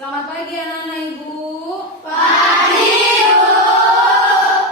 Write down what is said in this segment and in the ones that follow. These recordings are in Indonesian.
Selamat pagi anak-anak Ibu. Pagi, Bu.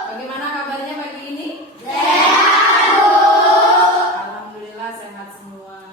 Bagaimana kabarnya pagi ini? Sehat, Bu. Alhamdulillah sehat semua.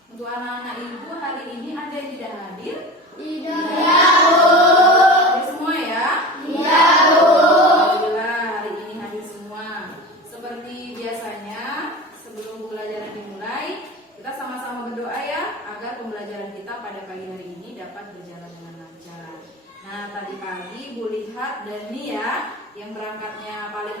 Untuk anak-anak Ibu hari ini ada yang tidak hadir? Tidak, Bu. Hadir semua ya? Iya, Bu. Alhamdulillah hari ini hadir semua. Seperti biasanya sebelum pembelajaran dimulai, kita sama-sama berdoa ya agar pembelajaran kita pada pagi hari ini dapat berjalan dengan lancar. Nah, tadi pagi Ibu lihat Dani ya yang berangkatnya paling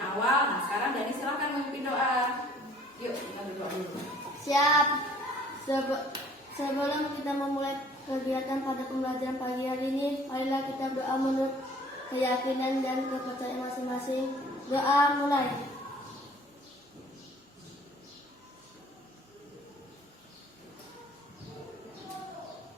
awal. Nah, sekarang Dani silahkan memimpin doa. Yuk kita berdoa dulu. Siap. Sebelum kita memulai kegiatan pada pembelajaran pagi hari ini, marilah kita berdoa menurut keyakinan dan kepercayaan masing-masing. Doa mulai.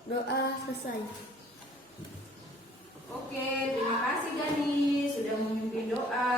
Doa selesai. Oke, terima kasih Dani sudah memimpin doa.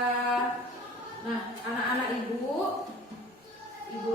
Nah, anak-anak Ibu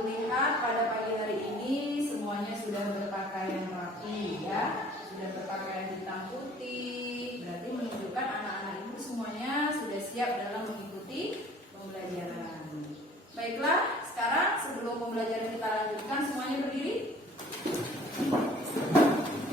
lihat pada pagi hari ini semuanya sudah berpakaian rapi ya, sudah berpakaian hitam putih. Berarti menunjukkan anak-anak Ibu semuanya sudah siap dalam mengikuti pembelajaran. Baiklah, sekarang sebelum pembelajaran kita lanjutkan semuanya berdiri.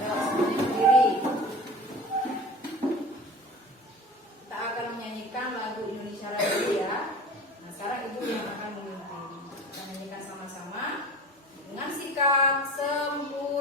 Ya, semuanya berdiri. Kita akan menyanyikan lagu Indonesia Raya ya. Nah, sekarang Ibu yang akan memimpin. Kita nyanyikan sama-sama dengan sikap sempurna.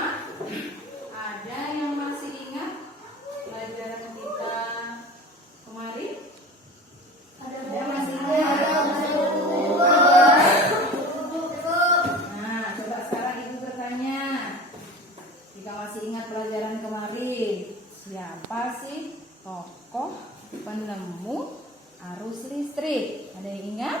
listrik? Ada yang ingat?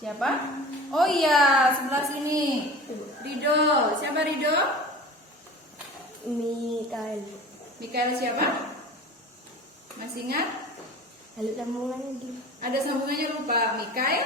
Siapa? Oh iya, sebelah sini. Rido. Siapa Rido? Mikael. Mikael siapa? Masih ingat? Lalu sambungannya di Ada sambungannya lupa. Mikael?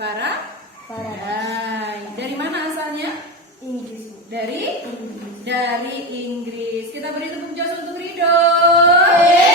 Farah? Farah. Dari mana asalnya? Inggris. Dari Inggris. Kita beri tepuk jauh untuk Rido. Iya.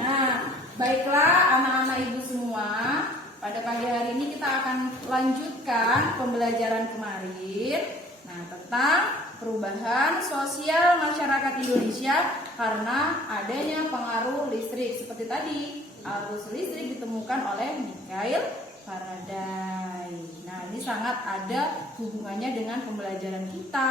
Nah, baiklah anak-anak ibu semua. Pada pagi hari ini kita akan lanjutkan pembelajaran kemarin. Nah, tentang perubahan sosial masyarakat Indonesia karena adanya pengaruh listrik. Seperti tadi, arus listrik ditemukan oleh Mikael Faraday. Nah, ini sangat ada hubungannya dengan pembelajaran kita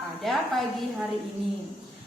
pada pagi hari ini.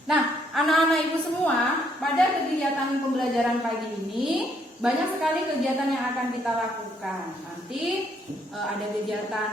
Nah, anak-anak ibu semua, pada kegiatan pembelajaran pagi ini banyak sekali kegiatan yang akan kita lakukan. Nanti ada kegiatan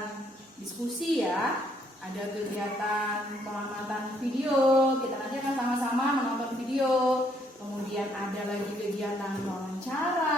diskusi ya, ada kegiatan pengamatan video. Kita nanti akan sama-sama menonton video. Kemudian ada lagi kegiatan wawancara.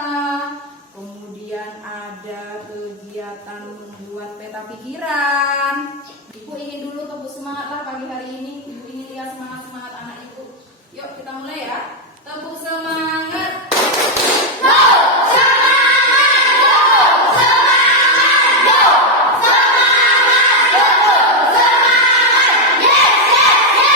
Kemudian ada kegiatan membuat peta pikiran. Ibu ingin dulu tepuk semangat lah pagi hari ini. Ibu ingin lihat semangat-semangat anak ibu. Yuk kita mulai ya. Tepuk semangat.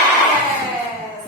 Yes.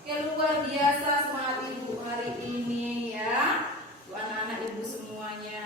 Oke, luar biasa semangat ibu hari ini ya. Untuk anak-anak ibu semuanya.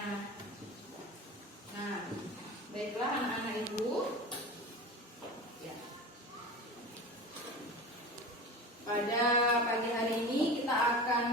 Nah, baiklah anak-anak ibu. Ya. Pada pagi hari ini kita akan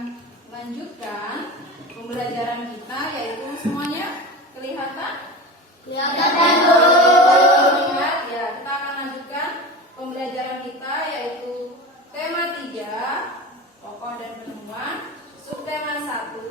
lanjutkan pembelajaran kita, yaitu semuanya kelihatan? Kelihatan lihat ya, kita akan lanjutkan pembelajaran kita, yaitu tema 3, tokoh dan penemuan. Subtema 1,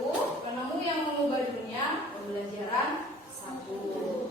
penemu yang mengubah dunia. Pembelajaran 1.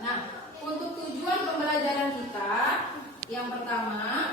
Nah, untuk tujuan pembelajaran kita yang pertama,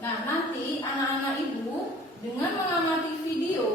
nah nanti anak-anak ibu dengan mengamati video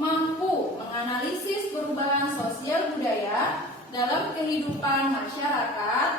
mampu menganalisis perubahan sosial budaya dalam kehidupan masyarakat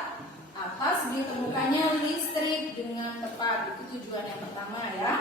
atas ditemukannya listrik dengan tepat. Itu tujuan yang pertama ya.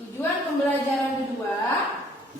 Tujuan pembelajaran kedua,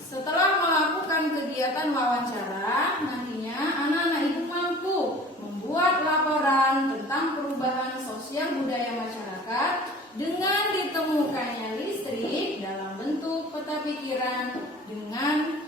setelah melakukan kegiatan wawancara, nantinya anak-anak ibu mampu membuat laporan tentang perubahan sosial budaya masyarakat dengan ditemukannya listrik dalam bentuk peta pikiran dengan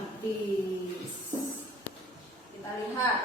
sistematis. Kita lihat,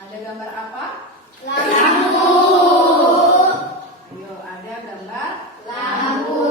ada gambar apa? lampu. Ayo, ada gambar lampu.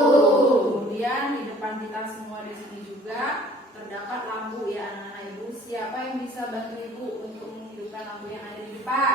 Kemudian di depan kita semua di sini juga terdapat lampu ya anak-anak ibu. Siapa yang bisa bantu ibu untuk menghidupkan lampu yang ada di depan?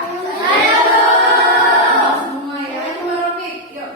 Semua ya. Itu Rofik, yuk.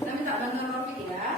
Kita minta bantuan Rofik ya.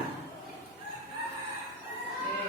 Oke.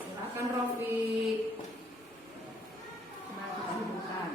Silakan Rofik. Nah, kesibukan.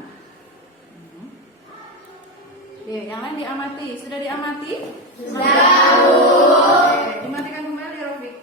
Oke, yang lain diamati. Sudah diamati? Sudah. Oke, dimatikan kembali Rofik.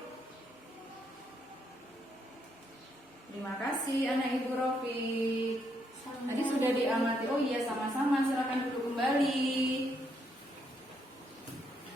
Terima kasih anak ibu Rofik. Tadi sudah diamati. Oh iya, sama-sama. Silakan duduk kembali.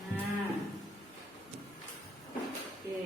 Nah, oke.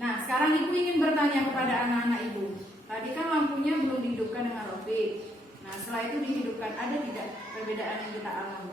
Nah, sekarang ibu ingin bertanya kepada anak-anak ibu. Tadi kan lampunya belum dihidupkan dengan Rofik. Nah, setelah itu dihidupkan, ada tidak perbedaan yang kita alami?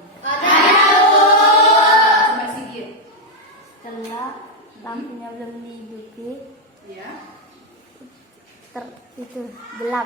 Coba Sigit. Setelah lampunya belum dihidupi, Ya, itu gelap.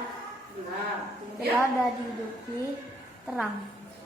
gelap. Setelah Kemudian udah dihidupi, terang.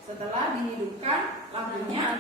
setelah dihidupkan, lampunya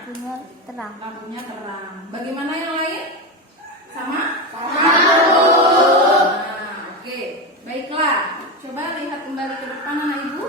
Lampunya terang. Bagaimana yang lain? Sama? Nah, oke. Baiklah. Coba lihat kembali ke depan anak ibu.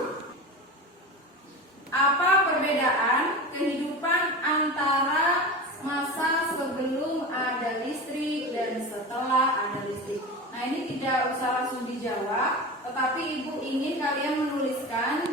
Apa perbedaan kehidupan antara masa sebelum ada listrik dan setelah ada listrik? Nah, ini tidak usah langsung dijawab, tetapi ibu ingin kalian menuliskan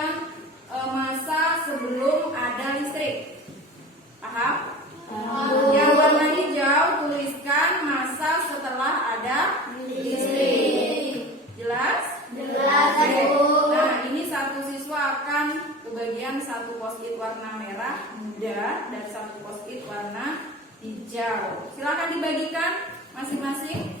satu post-it warna hijau. Silakan dibagikan masing-masing.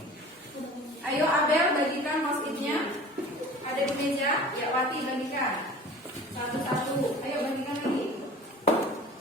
Ayo Abel bagikan post-itnya. Ada di meja. Ya Wati bagikan. Satu-satu. Ayo bagikan lagi.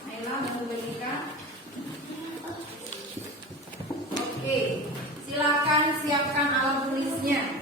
Naila mau bagikan. Oke. Silakan siapkan alat tulisnya.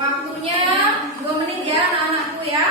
Waktunya 2 menit ya anak-anakku ya.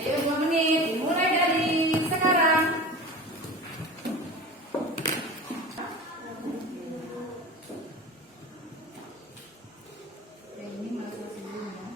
Ayo 2 menit. Mulai dari sekarang. Ini masa sebelumnya.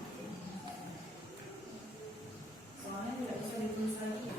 Soalnya tidak bisa ditulis lagi.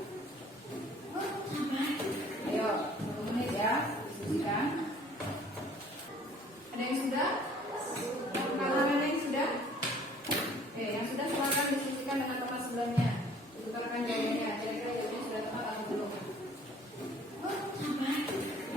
Ayo 1 menit ya. Diskusikan. Ada yang sudah? Kalangan ada yang sudah? Oke, yang sudah silakan diskusikan dengan teman sebelumnya. Utarakan jawabannya. Kira-kira jawabannya sudah tepat atau belum?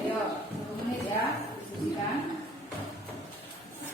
Ayo, 1 menit ya. Diskusikan.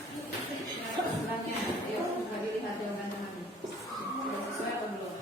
Dengan teman sebelumnya. Ayo, lagi lihat jawaban teman. Sudah sesuai atau belum?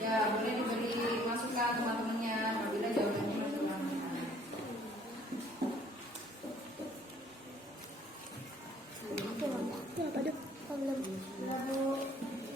Ya, boleh diberi masukan teman-temannya apabila jawabannya masih kurang.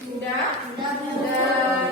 Sudah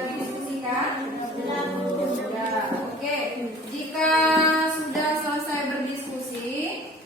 didiskusikan? Sudah. Oke, jika sudah selesai berdiskusi,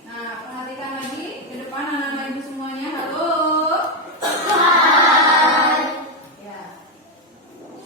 nah perhatikan lagi ke depan anak-anak ibu semuanya. Halo. Ya.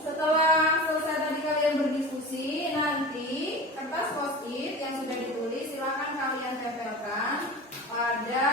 Setelah selesai tadi kalian berdiskusi, nanti kertas post-it yang sudah ditulis silakan kalian tempelkan pada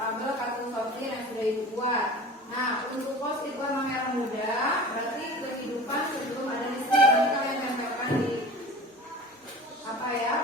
label kartu sortir yang sudah ibu buat. Nah, untuk post-it warna merah muda berarti kehidupan sebelum ada listrik. Nanti kalian tempelkan di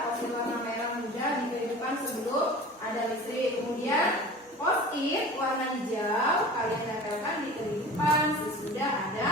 post-it warna merah muda di kehidupan sebelum ada listrik. Kemudian post-it warna hijau kalian tempelkan di kehidupan sesudah ada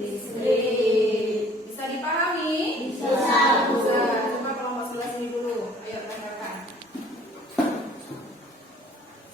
listrik. Bisa dipahami? Bisa. Coba kelompok sebelah sini dulu. Ayo tempelkan.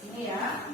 Sini ya.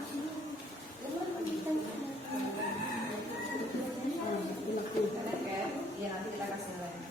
Ya nanti kita kasih lagi.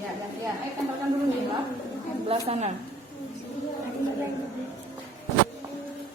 Ya gantian. Ayo tempelkan dulu nih lah. Sebelah sana.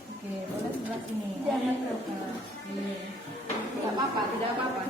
Oke, boleh sebelah sini. Tidak apa-apa, tidak apa-apa.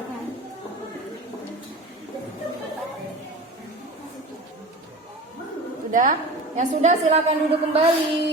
Sudah? Yang sudah silakan duduk kembali.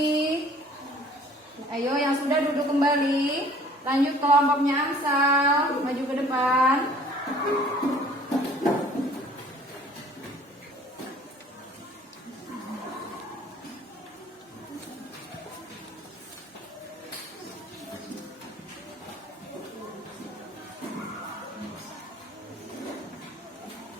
Ayo yang sudah duduk kembali. Lanjut kelompoknya Amsal, maju ke depan.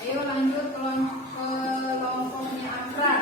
Ayo lanjut ke kelompoknya Afran.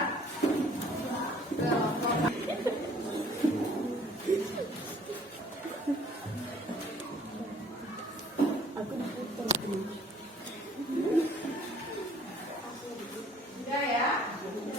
Sudah ya?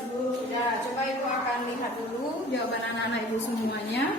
Sudah. Coba ibu akan lihat dulu jawaban anak-anak ibu semuanya.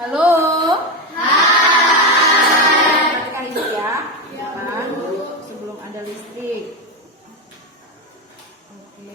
Halo. Perhatikan ibu ya. Jawaban sebelum ada listrik. Oke.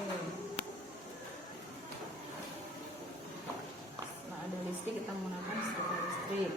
Setelah ada listrik kita menggunakan setelah listrik.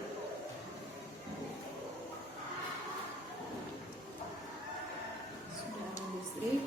Sudah ada listrik.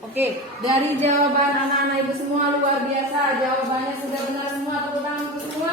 Oke, dari jawaban anak-anak ibu semua luar biasa. Jawabannya sudah benar semua. Tepuk tangan untuk semua.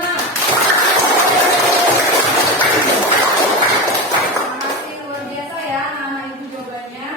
Terima kasih luar biasa ya anak-anak ibu jawabannya.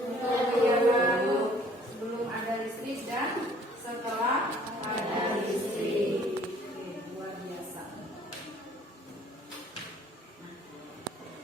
Untuk kegiatan sebelum ada listrik dan setelah ada listrik. Oke, luar biasa.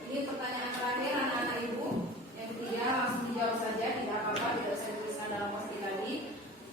Ini pertanyaan terakhir anak-anak ibu. Yang ketiga langsung dijawab saja, tidak apa-apa, tidak usah dituliskan dalam post-it tadi.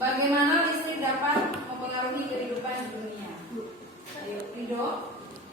Bagaimana listrik dapat mempengaruhi kehidupan di dunia? Ayo, Rido.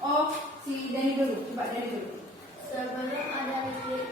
Oh, si Dani dulu, coba Dani dulu. Sebelum ada listrik,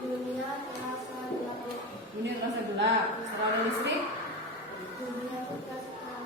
dunia terasa gelap. Dunia terasa gelap. Setelah ada listrik, Dunia terasa gelap.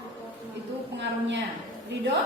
itu pengaruhnya. Ridho?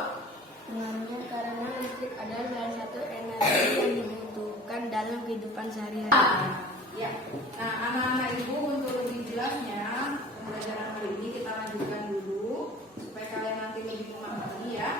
Pengaruhnya karena listrik adalah salah satu energi yang dibutuhkan dalam kehidupan sehari-hari. Ya. Nah, anak-anak ibu untuk lebih jelasnya pembelajaran hari ini kita lanjutkan dulu supaya kalian nanti lebih memahami ya.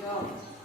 Yuk,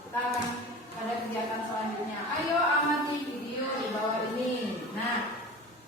kita akan pada kegiatan selanjutnya. Ayo amati video di bawah ini. Nah,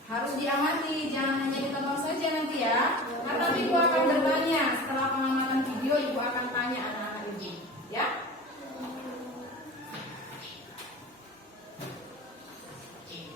harus diamati, jangan hanya ditonton saja nanti ya. Karena ibu akan bertanya setelah pengamatan video, ibu akan tanya anak-anak ibu, ya.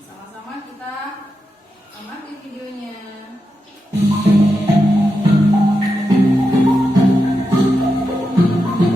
Sama-sama kita amati videonya.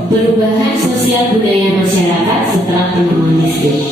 Perubahan sosial budaya masyarakat setelah penemuan listrik.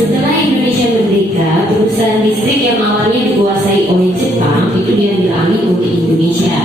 Setelah Indonesia merdeka, perusahaan listrik yang awalnya dikuasai oleh Jepang itu diambil alih oleh Indonesia.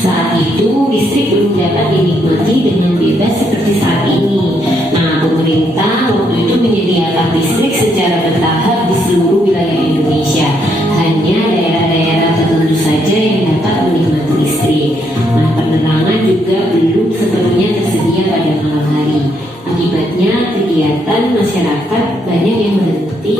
Saat itu listrik belum dapat dinikmati dengan bebas seperti saat ini. Nah, pemerintah waktu itu menyediakan listrik secara bertahap di seluruh wilayah Indonesia. Hanya daerah-daerah tertentu saja yang dapat menikmati listrik. Nah, penerangan juga belum sepenuhnya tersedia pada malam hari. Akibatnya kegiatan masyarakat banyak yang berhenti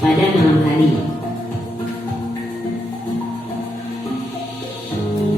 pada malam hari.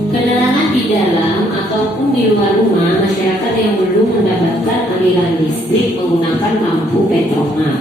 Penerangan di dalam ataupun di luar rumah, masyarakat yang belum mendapatkan aliran listrik menggunakan lampu petromak.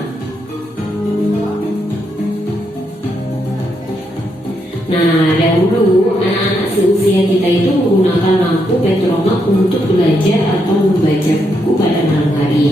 Nah, dahulu anak-anak seusia kita itu menggunakan lampu petromak untuk belajar atau membaca buku pada malam hari.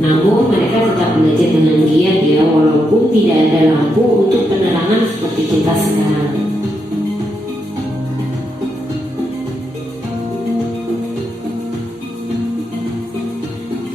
Namun mereka tetap belajar dengan giat ya, walaupun tidak ada lampu untuk penerangan seperti kita sekarang.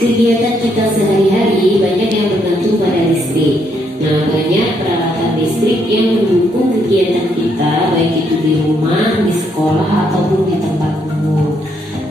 Kegiatan kita sehari-hari banyak yang bergantung pada listrik. Nah, banyak peralatan listrik yang mendukung kegiatan kita, baik itu di rumah, di sekolah, ataupun di tempat umum.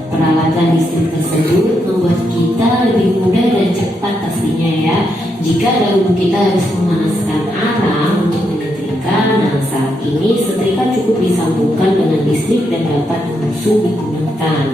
Peralatan listrik tersebut membuat kita lebih mudah dan cepat pastinya ya. Jika dahulu kita harus memanaskan arang untuk menyetrika, nah saat ini setrika cukup disambungkan dengan listrik dan dapat langsung digunakan.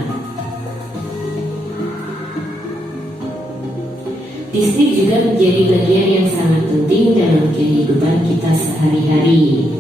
Listrik juga menjadi bagian yang sangat penting dalam kehidupan kita sehari-hari.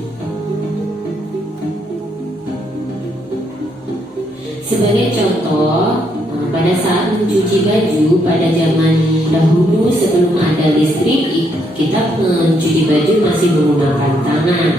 Sebagai contoh, pada saat mencuci baju pada zaman dahulu sebelum ada listrik, kita mencuci baju masih menggunakan tangan.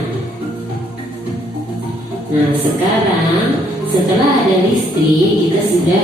Nah, sekarang setelah ada listrik, kita sudah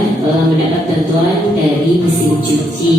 mendapat bantuan dari mesin cuci.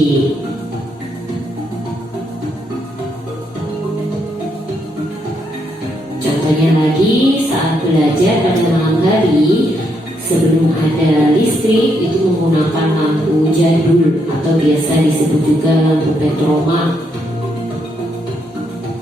Contohnya lagi, saat belajar pada malam hari sebelum ada listrik itu menggunakan lampu jadul atau biasa disebut juga lampu petromak.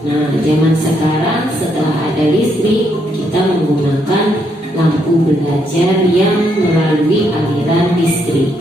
Nah, zaman sekarang setelah ada listrik kita menggunakan lampu belajar yang melalui aliran listrik.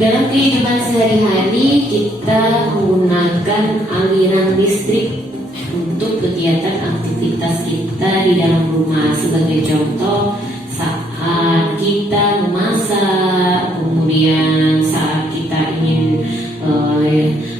Dalam kehidupan sehari-hari kita menggunakan aliran listrik untuk kegiatan aktivitas kita di dalam rumah. Sebagai contoh, saat kita memasak, kemudian saat kita ingin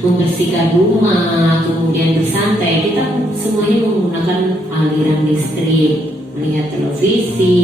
membersihkan rumah, kemudian bersantai, kita semuanya menggunakan aliran listrik. Melihat televisi,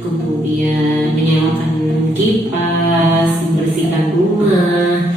kemudian menyalakan kipas, membersihkan rumah,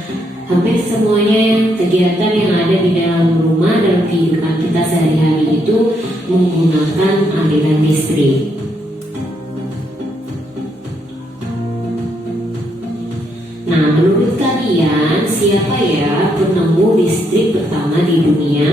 hampir semuanya kegiatan yang ada di dalam rumah dalam kehidupan kita sehari-hari itu menggunakan aliran listrik. Nah, menurut kalian siapa ya penemu listrik pertama di dunia?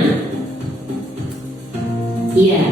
Iya,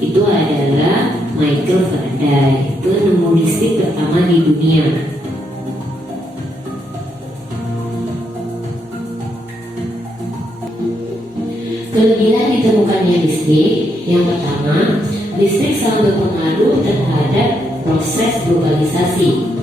itu adalah Michael Faraday, penemu listrik pertama di dunia. Kelebihan ditemukannya listrik, yang pertama, listrik sangat berpengaruh terhadap proses globalisasi.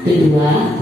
Kedua,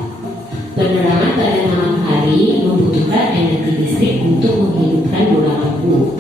penerangan pada malam hari membutuhkan energi listrik untuk menghidupkan bola lampu.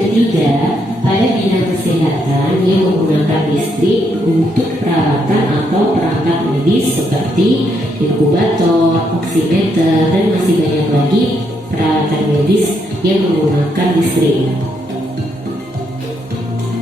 Ketiga, pada bidang kesehatan yang menggunakan listrik untuk perawatan atau perangkat medis seperti inkubator, oximeter, dan masih banyak lagi peralatan medis yang menggunakan listrik.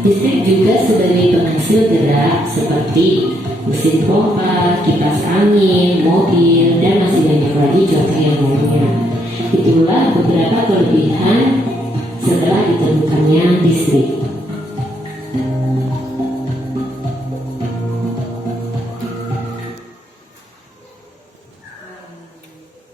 Listrik juga sebagai penghasil gerak seperti mesin pompa, kipas angin, mobil, dan masih banyak lagi contoh yang lainnya. Itulah beberapa kelebihan setelah ditemukannya listrik.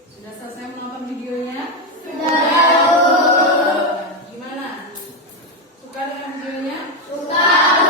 Sudah selesai menonton videonya? Gimana? Suka dengan videonya? Nah,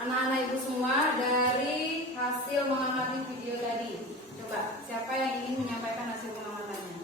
anak-anak ibu semua dari hasil mengamati video tadi, coba siapa yang ingin menyampaikan hasil pengamatannya?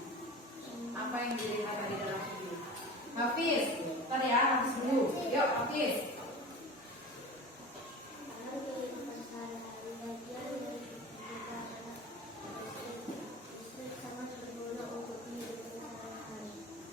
Apa yang dilihat tadi dalam video? Hafiz, tadi ya, Hafiz dulu. Yuk, Hafiz.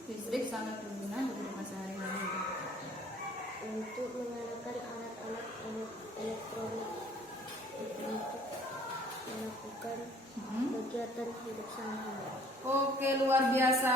Listrik sangat berguna untuk kehidupan sehari-hari. untuk menggunakan alat-alat elektronik untuk melakukan kegiatan hidup sehari-hari. Oke, luar biasa.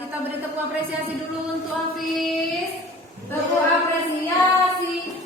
Kita beri tepuk apresiasi dulu untuk Hafiz. Tepuk apresiasi.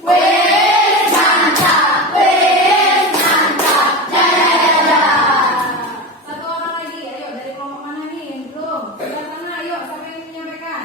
Satu orang lagi, ayo dari kelompok mana nih yang belum? Sebelah sana, ayo siapa yang ingin menyampaikan?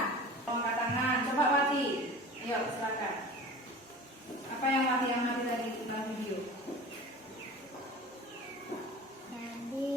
Angkat tangan, coba Wati. Ayo silakan. Apa yang Wati tadi dalam video? Tadi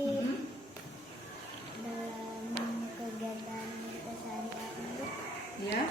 dalam kegiatan kita sehari-hari Ya.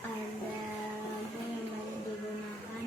ada lampu yang banyak digunakan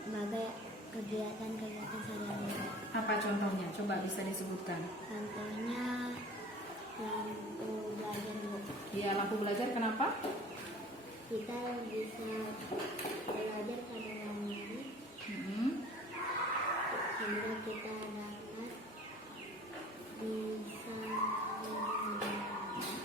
sebagai kegiatan-kegiatan sehari-hari. Apa contohnya? Coba bisa disebutkan. Contohnya lampu belajar Bu. Ya, lampu belajar kenapa? Kita bisa belajar pada malam hari sehingga kita dapat bisa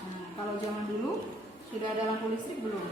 Nah, kalau zaman dulu sudah ada lampu listrik belum?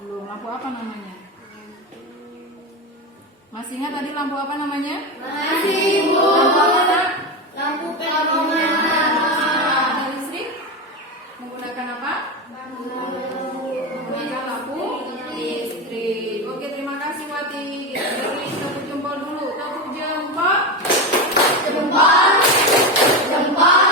Belum. Lampu apa namanya? Masih ingat tadi lampu apa namanya? Masih, Bu. Lampu apa, Nak? lampu Ada listrik? Menggunakan apa? Menggunakan lampu listrik. Oke, terima kasih Wati. Kita beri tepuk jempol dulu. Tepuk jempol.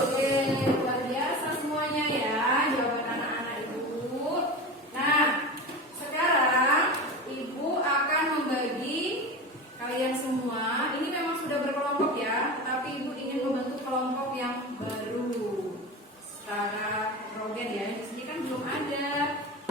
Oke, luar biasa semuanya ya, jawaban anak-anak ibu. Nah, sekarang ibu akan membagi kalian semua. Ini memang sudah berkelompok ya, tetapi ibu ingin membentuk kelompok yang baru secara heterogen ya. Di sini kan belum ada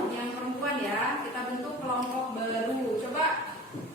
yang perempuan ya. Kita bentuk kelompok baru. Coba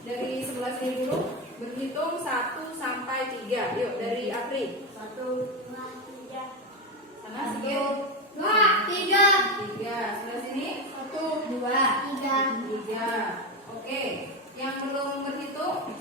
dari sebelah sini dulu berhitung 1 sampai 3. Yuk dari Apri. 1, 2, 3. Sana sedikit. 2, 3. 3. Sebelah sini 1, 2, 3. 3. Oke. Yang belum berhitung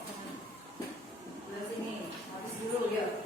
sebelah sini. Habis dulu yuk.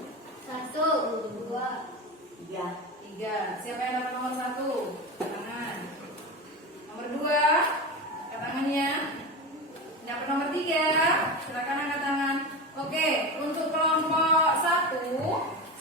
1, 2, 3. 3. Siapa yang dapat nomor 1? Tangan. Nomor 2. Angkat tangannya. Dapat nomor 3. Silakan angkat tangan. Oke, untuk kelompok 1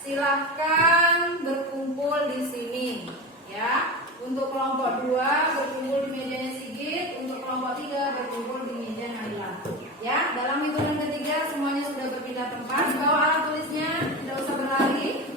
silahkan berkumpul di sini ya. Untuk kelompok 2 berkumpul di mejanya Sigit. Untuk kelompok 3 berkumpul di meja Naila. Ya, dalam hitungan ketiga semuanya sudah berpindah tempat. Bawa alat tulisnya, tidak usah berlari.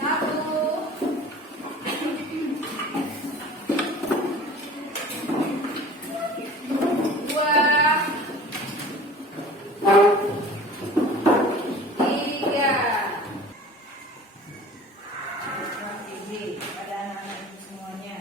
1, 3. Pada anak-anak ibu semuanya.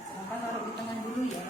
Silahkan taruh di tengah dulu ya.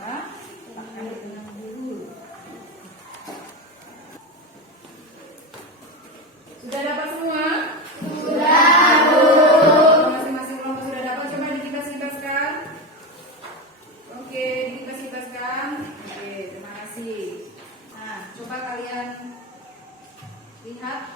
lihat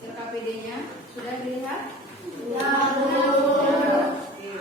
LKPD-nya? Sudah dilihat? Ya, Oke.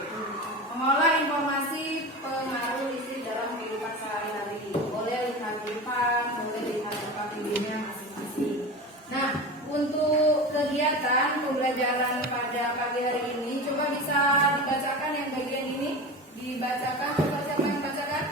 Mengolah informasi pengaruh listrik dalam kehidupan sehari-hari. Boleh lihat lipat, boleh lihat LKPD-nya masing-masing. Nah, untuk kegiatan pembelajaran pada pagi hari ini, coba bisa dibacakan yang bagian ini. Dibacakan, coba siapa yang bacakan?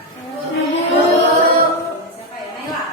Siapa ya? Naila.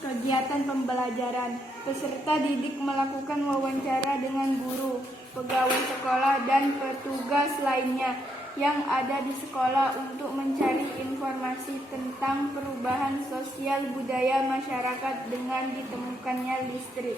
Kegiatan pembelajaran. Peserta didik melakukan wawancara dengan guru, pegawai sekolah, dan petugas lainnya yang ada di sekolah untuk mencari informasi tentang perubahan sosial budaya masyarakat dengan ditemukannya listrik.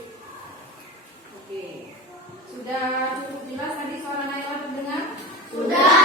Oke. Sudah cukup jelas tadi suara Naila terdengar? Sudah.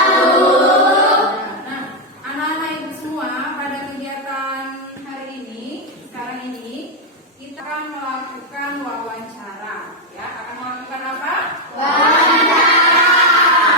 Nah, anak-anak ibu semua pada kegiatan hari ini, sekarang ini, kita akan melakukan wawancara. Ya, akan melakukan apa?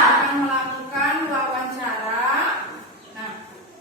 Akan melakukan wawancara. Nah,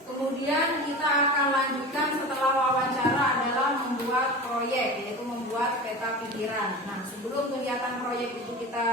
kemudian kita akan lanjutkan setelah wawancara adalah membuat proyek, yaitu membuat peta pikiran. Nah, sebelum kegiatan proyek itu kita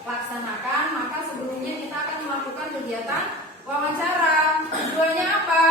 laksanakan, maka sebelumnya kita akan melakukan kegiatan wawancara. Tujuannya apa?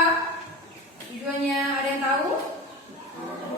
Tujuannya ada yang tahu?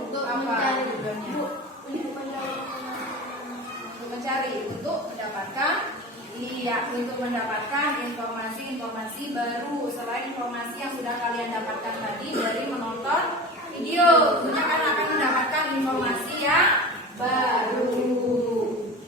Untuk apa tujuannya? Untuk mencari, untuk mendapatkan, untuk mendapatkan informasi-informasi baru selain informasi yang sudah kalian dapatkan tadi dari menonton video. Tentunya kan akan mendapatkan informasi yang baru.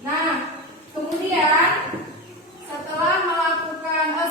Nah, kemudian setelah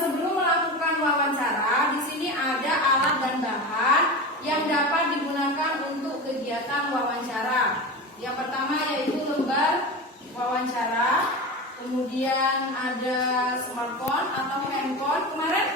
sebelum melakukan wawancara, di sini ada alat dan bahan yang dapat digunakan untuk kegiatan wawancara. Yang pertama yaitu lembar wawancara, kemudian ada smartphone atau handphone. Kemarin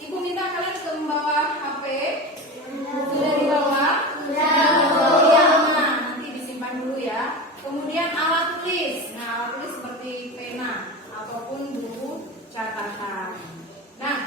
ibu minta kalian ke bawah HP, sudah dibawa? Iya, nah, nanti disimpan dulu ya. Kemudian alat tulis, nah alat tulis seperti pena ataupun buku catatan. Nah,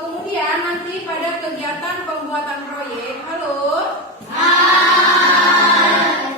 kemudian nanti pada kegiatan pembuatan proyek, halo?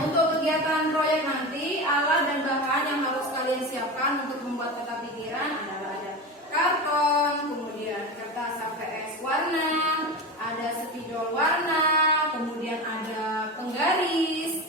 Untuk kegiatan proyek nanti, alat dan bahan yang harus kalian siapkan untuk membuat peta pikiran adalah ada karton, kemudian kertas HVS warna, ada spidol warna, kemudian ada penggaris,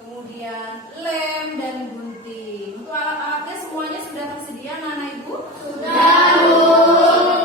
kemudian lem dan gunting. Untuk alat-alatnya semuanya sudah tersedia, Nana Ibu? Sudah.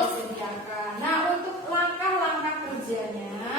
Disediakan. Nah, untuk langkah-langkah kerjanya,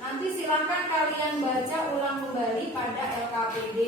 nanti silakan kalian baca ulang kembali pada LKPD.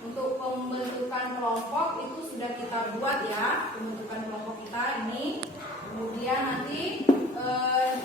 Untuk pembentukan kelompok itu sudah kita buat ya, pembentukan kelompok kita ini. Kemudian nanti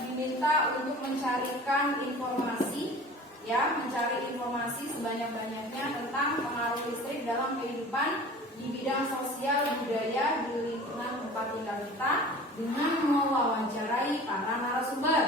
diminta untuk mencarikan informasi, ya, mencari informasi sebanyak-banyaknya tentang pengaruh listrik dalam kehidupan di bidang sosial budaya di lingkungan tempat tinggal kita dengan mewawancarai para narasumber.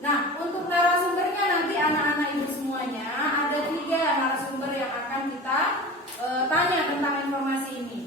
Nah, untuk narasumbernya nanti anak-anak ibu semuanya ada 3 narasumber yang akan kita tanya tentang informasi ini.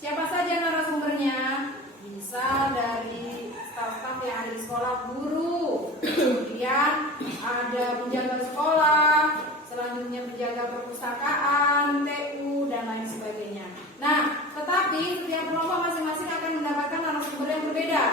Siapa saja narasumbernya? Bisa dari staf-staf yang ada di sekolah, guru, kemudian ada penjaga sekolah, selanjutnya penjaga perpustakaan, TU, dan lain sebagainya. Nah, tetapi setiap kelompok masing-masing akan mendapatkan narasumber yang berbeda.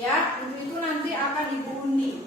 Ya, untuk itu nanti akan diundi.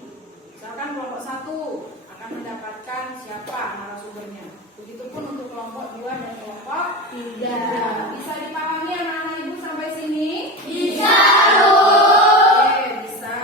Misalkan kelompok 1 akan mendapatkan siapa narasumbernya. Begitupun untuk kelompok 2 dan kelompok 3. Bisa dipahami anak-anak ibu sampai sini? Bisa. Oke, bisa.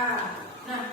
Nah,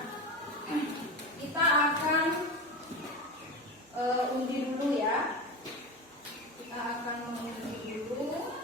kita akan undi dulu ya. Kita akan mengundi dulu.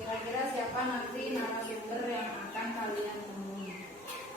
Kira-kira siapa nanti narasumber yang akan kalian temui.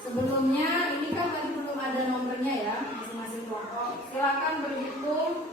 Sebelumnya, ini kan tadi belum ada nomornya ya, masing-masing kelompok. Silakan berhitung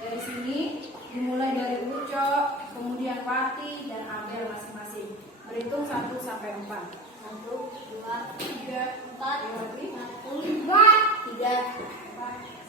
dari sini, dimulai dari Ucok, kemudian Pati dan Abel masing-masing. Berhitung 1 sampai 4. 1, 2, 3, 4, 5, 5, 3,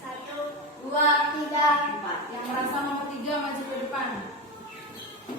1, 2, 3, 4. Yang merasa nomor 3 maju ke depan.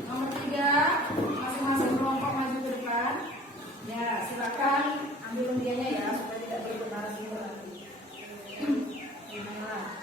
Nomor 3, masing-masing kelompok maju ke depan. Ya, silakan ambil undiannya ya, supaya tidak berebut narasumber nanti. Gimana?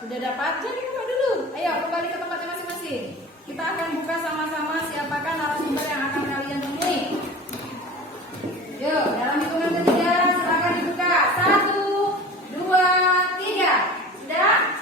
Sudah dapat? Jadi buka dulu. Ayo kembali ke tempatnya masing-masing. Kita akan buka sama-sama siapakah narasumber yang akan kalian temui. Yuk, dalam hitungan ketiga silakan dibuka. 1, 2, 3. Sudah?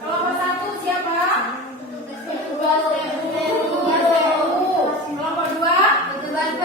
Kelompok 1 siapa? Kelompok 2? Petugas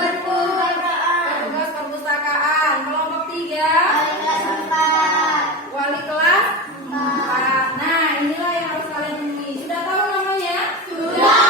perpustakaan. Kelompok 3? Wali kelas 4. Nah, inilah yang harus kalian temui. Sudah tahu namanya? Sudah.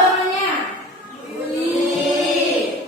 Namanya?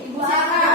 Ibu siapa?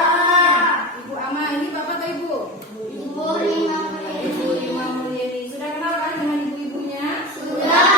Ibu Ama. Ini Bapak atau Ibu? Ibu Rima Mulyani. Sudah kenal kan dengan ibu-ibunya? Sudah.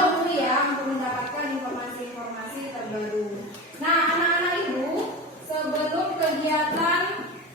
Tunggu ya untuk mendapatkan informasi-informasi terbaru. Nah, anak-anak Ibu, sebelum kegiatan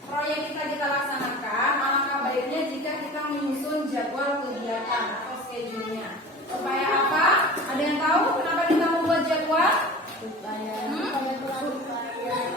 proyek kita laksanakan, alangkah baiknya jika kita menyusun jadwal kegiatan atau schedule-nya. Supaya apa? Ada yang tahu kenapa kita membuat jadwal?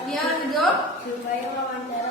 Ya, Dok. Supaya wawancara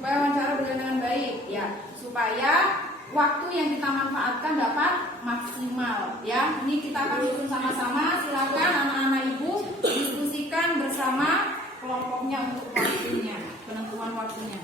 Berjalan dengan baik, ya. Supaya waktu yang kita manfaatkan dapat maksimal, ya. Ini kita akan susun sama-sama. Silakan anak-anak Ibu diskusikan bersama kelompoknya untuk waktunya, penentuan waktunya.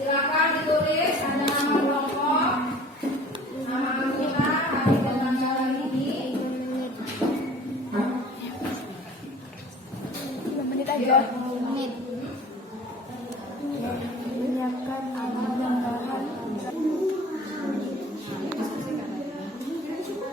Silakan ditulis ada nama kelompok, nama anggota, hari dan tanggal hari ini. 2 menit aja. Menyiapkan gambaran.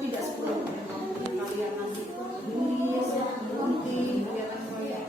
Tidak 10 kalian nanti tulis, nanti kegiatan proyek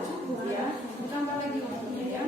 cukup ya, ditambah lagi waktunya ya.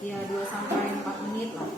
Ya 2 sampai 4 menit lah.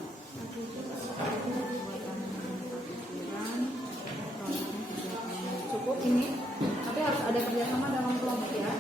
Cukup ini, tapi harus ada kerjasama dalam kelompok ya.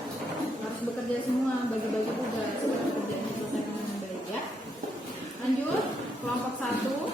Harus bekerja semua, bagi-bagi tugas supaya kerjaan diselesaikan dengan baik ya. Lanjut, kelompok 1.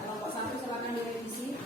Kelompok 1 silakan direvisi.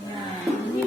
Nah, ini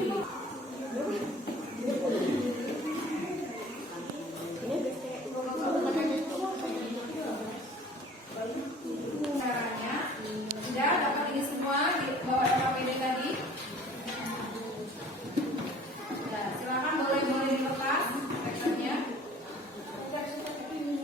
caranya sudah dapat ini semua di bawah RKPD tadi. Nah, silakan boleh dilepas teksturnya.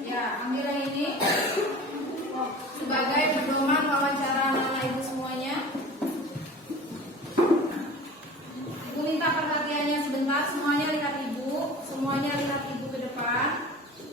Ya, ambil yang ini sebagai pedoman wawancara anak-anak Ibu semuanya. Ibu minta perhatiannya sebentar, semuanya lihat Ibu, semuanya lihat Ibu ke depan.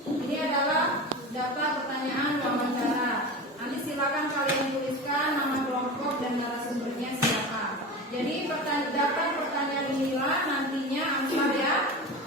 Ini adalah data pertanyaan wawancara. Nanti silakan kalian tuliskan nama kelompok dan narasumbernya siapa. Jadi data pertanyaan inilah nantinya answer ya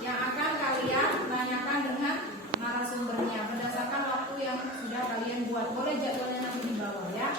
yang akan kalian tanyakan dengan narasumbernya berdasarkan waktu yang sudah kalian buat. Boleh jadwalnya nanti di bawah ya.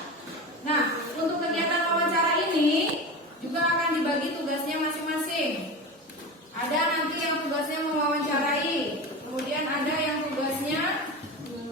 Nah, untuk kegiatan wawancara ini juga akan dibagi tugasnya masing-masing. Ada nanti yang tugasnya mewawancarai, kemudian ada yang tugasnya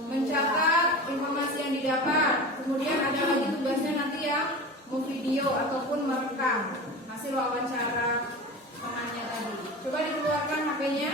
mencatat informasi yang didapat, kemudian ada lagi tugasnya nanti yang memvideo ataupun merekam hasil wawancara temannya tadi. Coba dikeluarkan HP-nya.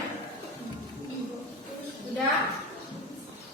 Sudah?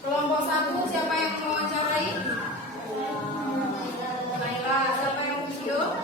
Kelompok 1 siapa yang mewawancarai? Laila. Siapa yang video?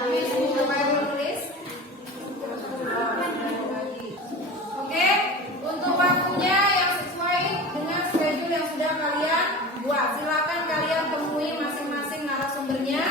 Siapa yang menulis? Oke, untuk waktunya yang sesuai dengan schedule yang sudah kalian buat. Silakan kalian temui masing-masing narasumbernya.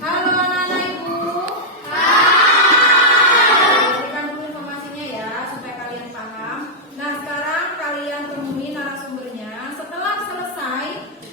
Halo anak-anak Ibu. Berikan dulu informasinya ya supaya kalian paham. Nah, sekarang kalian temui narasumbernya. Setelah selesai,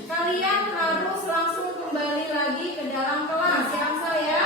kalian harus langsung kembali lagi ke dalam kelas. Siap saya?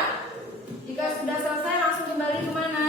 Jika sudah selesai langsung kembali kemana?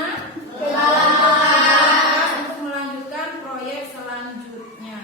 Ke dalam kelas untuk melanjutkan proyek selanjutnya.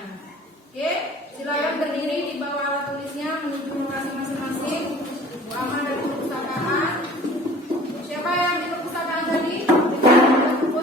Oke, silakan berdiri di bawah alat tulisnya menuju lokasi masing-masing. Aman dari perpustakaan. Siapa yang di perpustakaan tadi?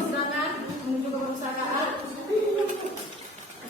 Silakan menuju ke perpustakaan.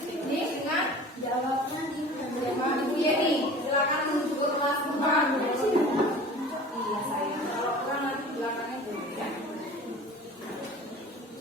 Ini dengan Jawabnya di siapa? Ibu Yeni. Silakan menuju ke kelas 4. Iya sayang. Kalau kurang nanti belakangnya boleh ya.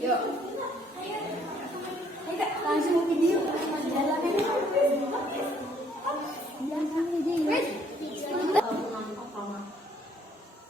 Yuk. langsung video jalan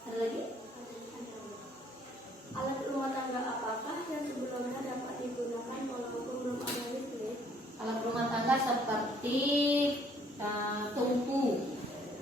Ada lagi? alat rumah tangga apakah yang sebelumnya dapat digunakan walaupun belum ada listrik? Alat rumah tangga seperti tungku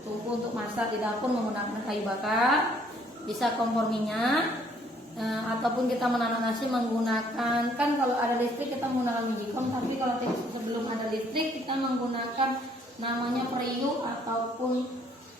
untuk masak di dapur menggunakan kayu bakar, bisa kompor minyak, ataupun kita menanak nasi menggunakan, kan kalau ada listrik kita menggunakan magicom, tapi kalau sebelum ada listrik kita menggunakan namanya periuk ataupun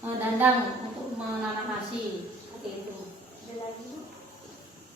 dandang untuk menanak nasi. Seperti itu.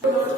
Menurut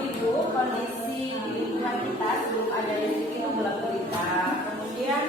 Ibu, kondisi di lingkungan kita sebelum ada listrik itu gelap gulita. Kemudian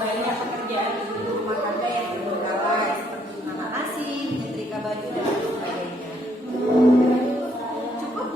banyak pekerjaan di rumah tangga yang terbengkalai seperti menanak nasi, menyetrika baju dan sebagainya. Cukup?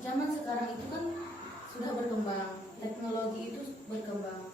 Zaman sekarang itu kan sudah berkembang, teknologi itu berkembang.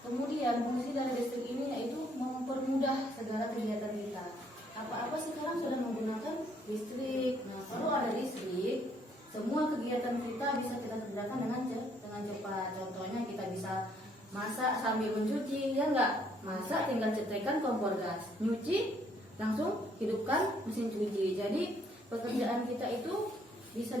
Kemudian fungsi dari listrik ini yaitu mempermudah segala kegiatan kita. Apa-apa sekarang sudah menggunakan listrik. Nah, kalau ada listrik, semua kegiatan kita bisa kita kerjakan dengan cepat. Contohnya kita bisa masak sambil mencuci, ya enggak? Masak tinggal cetekan kompor gas, nyuci langsung hidupkan mesin cuci. Jadi pekerjaan kita itu bisa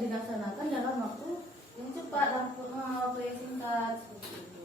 dilaksanakan dalam waktu yang cepat, waktu yang singkat seperti itu.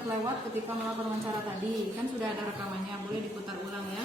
Lewat ketika melakukan wawancara tadi, kan sudah ada rekamannya, boleh diputar ulang ya.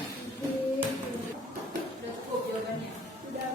Sudah cukup jawabannya? Sudah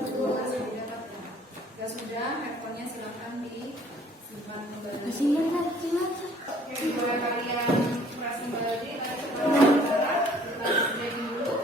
didapat ya. Jika sudah, handphonenya silakan disimpan kembali. Oke, boleh kalian press kembali. Kita break dulu.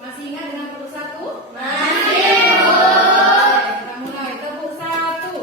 Masih ingat dengan tepuk 1? Masih. Kita mulai. Tepuk 1.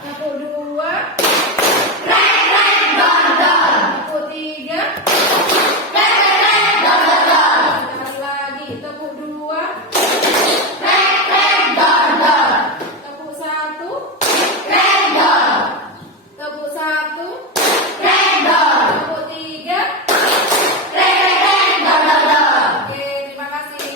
Tepuk 2.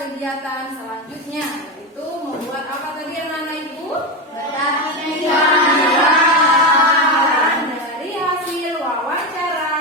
Kegiatan selanjutnya yaitu membuat apa tadi anak-anak ibu? Dari hasil wawancara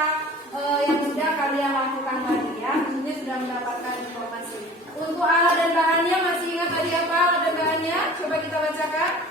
yang sudah kalian lakukan tadi ya, tentunya sudah mendapatkan informasi. Untuk alat dan bahannya masih ingat tadi apa alat dan bahannya? Coba kita bacakan.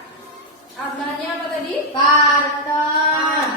Alat bahannya apa tadi? Karton.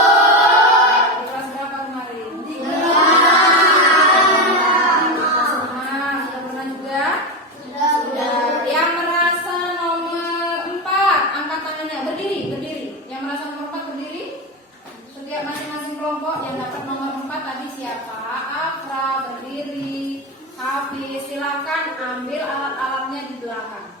Kelompok yang dapat nomor 4 tadi siapa? Afra, berdiri, Hafiz. Silakan ambil alat-alatnya di belakang.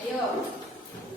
Ayo,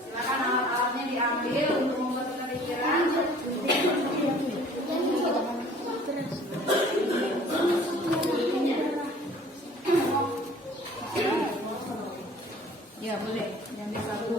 silakan alat-alatnya diambil untuk membuat pikiran. Ya boleh, yang satu.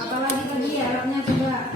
Apalagi tadi alatnya coba.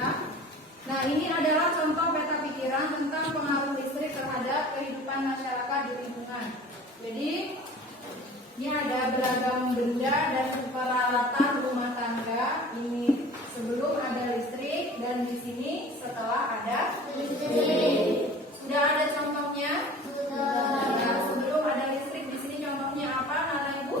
beragam benda dan peralatan rumah tangga. Ini sebelum ada listrik dan di sini setelah ada listrik. Sudah ada contohnya? Nah, sebelum ada listrik di sini contohnya apa, Nana Ibu?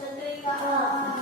Setrika alam.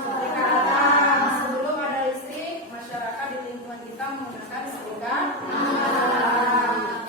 Sebelum ada listrik, masyarakat di lingkungan kita menggunakan setrika alam.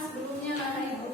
Sebelumnya Nana Ibu.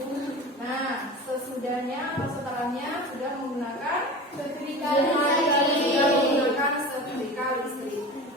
Nah, sesudahnya atau setelahnya sudah menggunakan setrika listrik.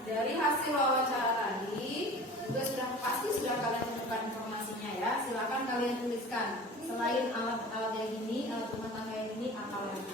Dari hasil wawancara tadi juga pasti sudah kalian temukan informasinya ya. Silakan kalian tuliskan. Selain alat-alat yang ini, alat rumah tangga yang ini, apa lagi?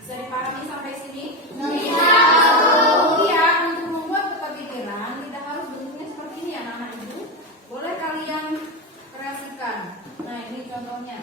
Bisa dipahami sampai sini? Bisa. Iya, untuk membuat kepikiran tidak harus bentuknya seperti ini ya anak-anak ibu. Boleh kalian kreasikan. Nah, ini contohnya.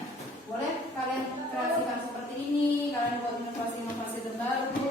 Boleh kalian kreasikan seperti ini. Kalian buat inovasi-inovasi terbaru.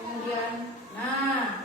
Kemudian, nah,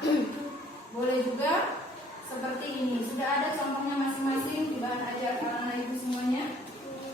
boleh juga seperti ini. Sudah ada contohnya masing-masing di bahan ajar anak-anak ibu semuanya?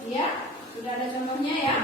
Iya? Sudah ada contohnya ya?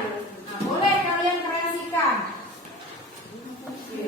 Nah, boleh kalian kreasikan. Oke.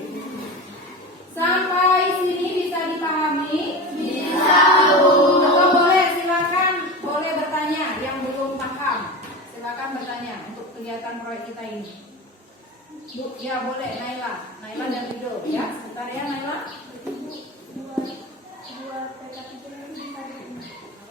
Sampai sini bisa dipahami? Bisa. Atau boleh silakan, boleh bertanya yang belum paham. Silakan bertanya untuk kegiatan proyek kita ini. Bu, ya boleh Naila dan Rido ya. Sebentar ya Naila.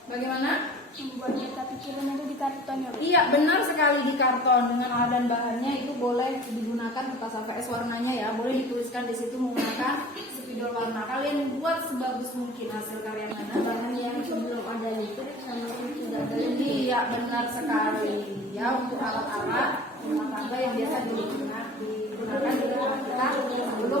Bagaimana? Membuat peta pikiran itu di karton ya, Bu? Iya, benar sekali, di karton dengan alat dan bahannya itu boleh digunakan kertas AVS warnanya ya. Boleh dituliskan di situ menggunakan spidol warna. Kalian buat sebagus mungkin hasil karya mana. Bahan yang sebelum ada listrik sama yang sudah ada listrik. Iya, benar sekali. Ya, untuk alat-alat rumah tangga yang biasa digunakan di rumah kita sebelum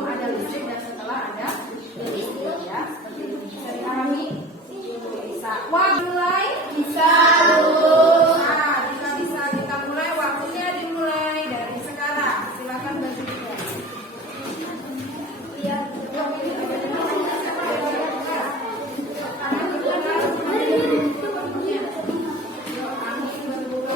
ada listrik dan setelah ada listrik ya. Seperti itu. Bisa dipahami? Bisa. Wah, mulai? Bisa. Nah, bisa kita mulai. Waktunya dimulai dari sekarang. Silakan berpikir. Iya.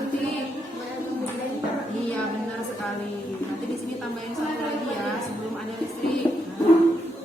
nanti iya benar sekali. Nanti di sini tambahin satu lagi ya sebelum ada listrik.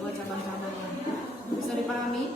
Buat cabang-cabangnya. Bisa dipahami?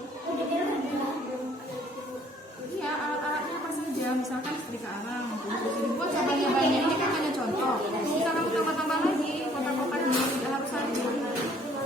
Iya, alat-alatnya apa saja? Misalkan setrika arang. Terus dibuat cabangnya banyak. Ini kan hanya contoh. Bisa kamu tambah-tambah lagi kotak-kotaknya. Tidak harus satu.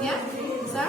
Ya, bisa?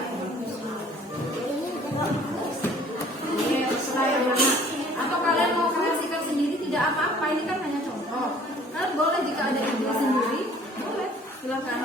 Oke, terserah yang mana. Atau kalian mau kreasikan sendiri tidak apa-apa. Ini kan hanya contoh. Kalian boleh jika ada ide sendiri, boleh. Silakan.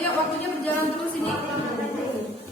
Yuk, waktunya berjalan terus ini.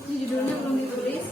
Ini judulnya belum ditulis.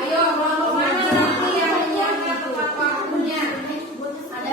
Ayo, mau mana nanti yang tepat waktunya? Ada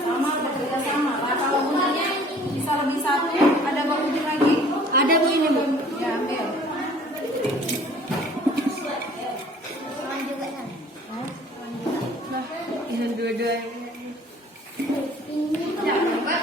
sama bekerja sama lah. Kalau gunanya bisa lebih satu, ada bang ujung lagi. Ada bu ini bu. Ya ambil. Ini dua-dua. Ya, Mbak.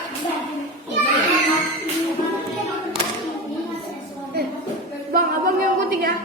Bang, abang yang gunting ya.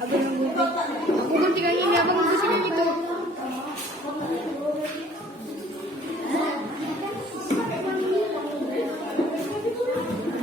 Abang yang gunting. Aku gunting yang ini, abang gunting yang itu.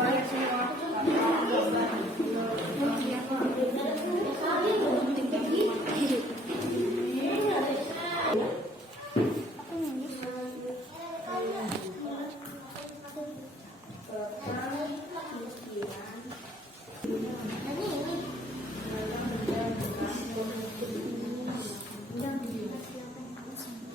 Banyak semua.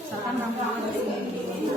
Misalkan rambutnya di sini.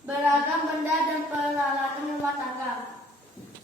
beragam benda dan peralatan rumah tangga.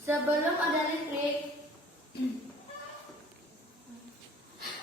Sebelum ada listrik,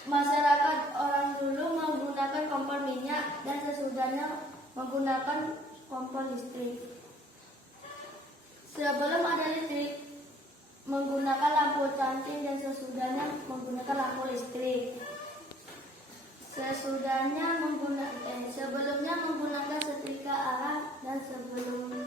masyarakat orang dulu menggunakan kompor minyak dan sesudahnya menggunakan kompor listrik. Sebelum ada listrik, menggunakan lampu canting dan sesudahnya menggunakan lampu listrik. Sebelumnya menggunakan setrika arang dan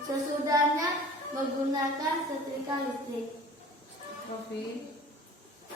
sesudahnya menggunakan setrika listrik. Rofi.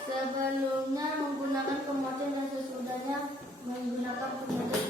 Sebelumnya menggunakan kemoting dan sesudahnya menggunakan kemoting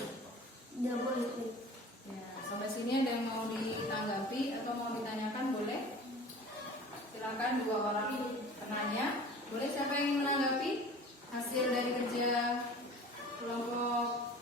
jamur listrik. Ya, sampai sini ada yang mau ditanggapi atau mau ditanyakan boleh? Silakan dua orang penanya. Boleh siapa yang menanggapi hasil dari kerja kelompok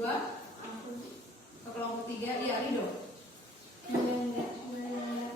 2 atau kelompok 3? Iya, Rido.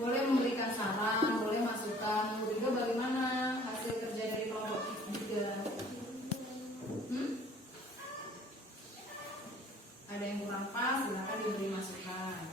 Boleh memberikan saran, boleh masukan. Menurut Rido bagaimana hasil kerja dari kelompok 3? Ada yang kurang pas, silakan diberi masukan.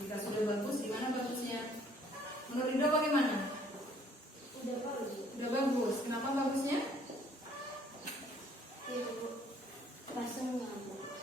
Jika sudah bagus, gimana bagusnya? Menurut Rido bagaimana? Udah bagus. Udah bagus. Kenapa bagusnya? Pasang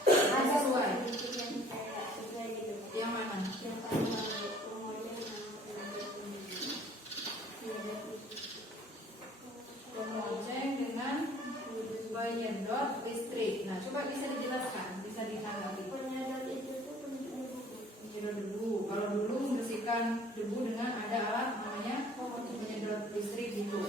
Sesuai. yang kayak sesuai gitu. Yang mana? Yang paling bagus Pemojeng dengan penyedot listrik. Nah, coba bisa dijelaskan, bisa ditanggapi. penyedot itu tuh penyedot. Penyedot debu. Kalau dulu membersihkan debu dengan ada alat namanya penyedot listrik gitu.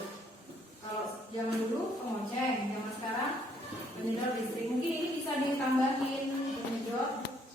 Kalau zaman dulu pemojeng, zaman sekarang penyedot listrik. Mungkin ini bisa ditambahin penyedot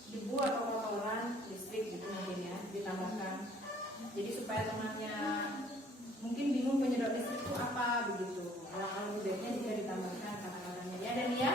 debu atau kotoran listrik gitu mungkin ya, ditambahkan. Jadi supaya temannya mungkin bingung penyedot listrik itu apa begitu. Kalau budgetnya jika ditambahkan kata-katanya ya. Dan ya,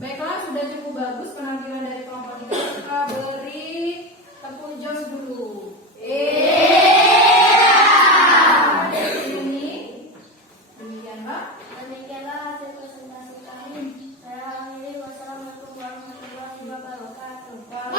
baiklah sudah cukup bagus penampilan dari kelompok 3. Kita beri tepuk jos dulu. Demikian Mbak. Demikianlah hasil presentasi kami. Saya akhiri. Wassalamualaikum warahmatullahi wabarakatuh. Kembali.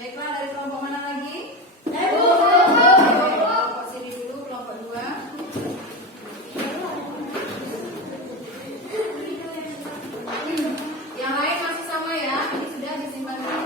Baiklah, dari kelompok mana lagi? Kelompok sini dulu, kelompok 2. Yang lain masih sama ya. Ini sudah disimpan dulu.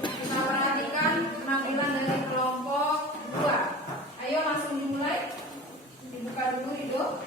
Kita perhatikan penampilan dari kelompok 2. Ayo langsung dimulai. Dibuka dulu Rido.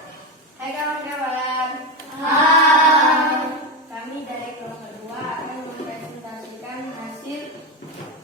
Hai kawan-kawan. Hai. Kami dari kelompok 2 akan mempresentasikan hasil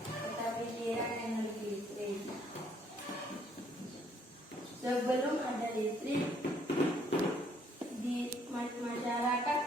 petapikiran energi listrik. Sebelum ada listrik, di masyarakat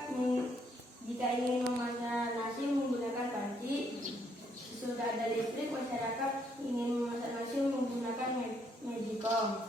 jika ingin memasak nasi menggunakan panci. Sesudah ada listrik, masyarakat ingin memasak nasi menggunakan magicom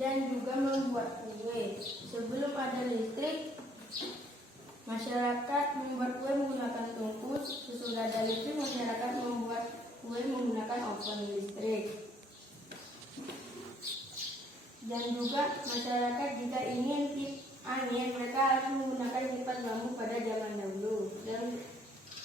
dan juga membuat kue. Sebelum ada listrik, masyarakat membuat kue menggunakan tungku. Sesudah ada listrik, masyarakat membuat kue menggunakan oven listrik. Dan juga masyarakat jika ingin angin, mereka harus menggunakan kipas bambu pada zaman dahulu.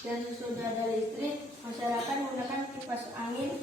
Dan sesudah ada listrik, masyarakat menggunakan kipas angin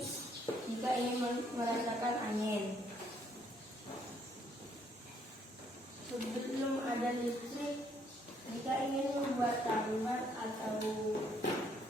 jika ingin merasakan angin. Sebelum ada listrik, jika ingin membuat taruhan atau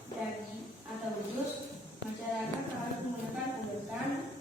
daging atau jus, masyarakat harus menggunakan ulekan.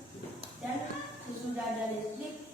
Dan sesudah ada listrik,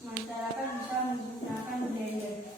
masyarakat bisa menggunakan blender.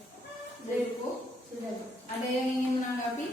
Sudah cukup? Sudah. Ada yang ingin menanggapi?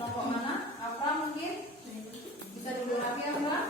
Kelompok mana? Apa mungkin? Bisa dulu rapi ya Mbak?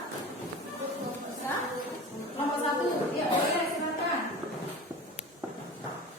Kelompok 1. Ya boleh, silakan.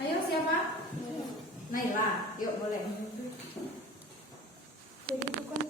Ayo siapa? Naila. Yuk boleh. Jadi itu kan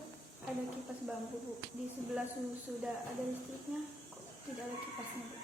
ada kipas bambu, Bu. Di sebelah sudah ada listriknya, kok tidak ada kipasnya, Bu?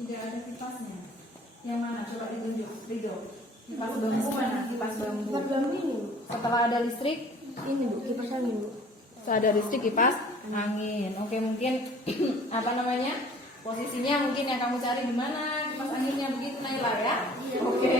Tidak ada kipasnya. Yang mana? Coba ditunjuk. Rido. Kipas bambu mana? Kipas bambu. Kipas bambu ini. Setelah ada listrik, ini Bu, kipas angin Bu. Setelah ada listrik, kipas angin. Oke, mungkin apa namanya? Posisinya mungkin yang kamu cari di mana? Kipas anginnya begitu Naila ya? Iya. Oke,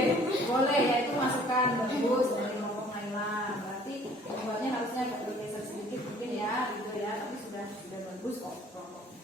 boleh ya, itu masukan bagus dari kelompok Naila. Berarti membuatnya harusnya bergeser sedikit mungkin ya, gitu ya. Tapi sudah bagus kok kelompok.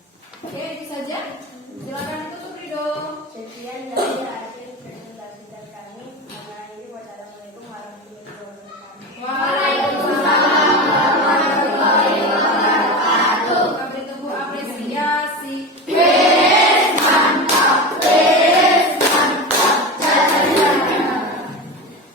Oke, itu saja. Silakan tutup Rido. Sekian dari hasil presentasi dari kami. Wassalamualaikum warahmatullahi wabarakatuh. Waalaikumsalam warahmatullahi wabarakatuh. Kita beri tepuk apresiasi.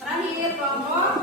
Terakhir kelompok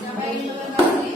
siapa yang ingin berkasi?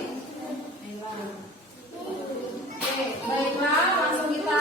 Oke, baiklah, langsung kita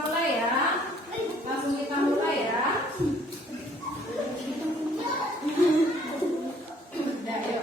mulai ya. Udah, ayo.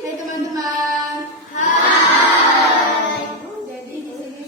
Hai teman-teman. Jadi di sini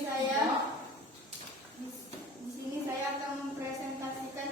saya akan mempresentasikan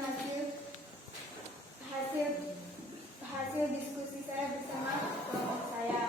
hasil diskusi saya bersama kelompok saya.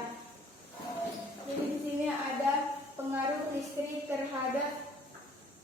Jadi di sini ada pengaruh listrik terhadap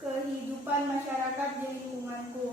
kehidupan masyarakat di lingkunganku.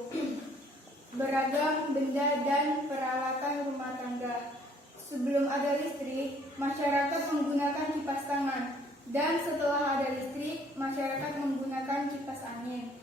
Beragam benda dan peralatan rumah tangga. Sebelum ada listrik, masyarakat menggunakan kipas tangan, dan setelah ada listrik, masyarakat menggunakan kipas angin.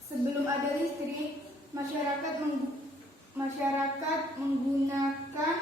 Sebelum ada listrik, masyarakat menggunakan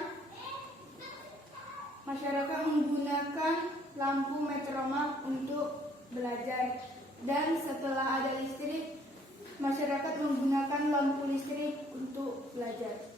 lampu metromak untuk belajar, dan setelah ada listrik, masyarakat menggunakan lampu listrik untuk belajar.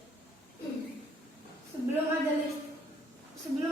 Sebelum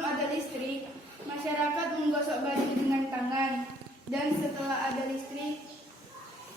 ada listrik, masyarakat menggosok baju dengan tangan, dan setelah ada listrik,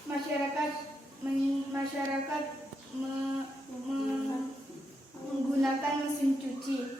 masyarakat menggunakan mesin cuci.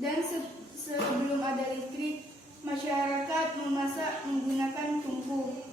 Dan sebelum ada listrik, masyarakat memasak menggunakan tungku.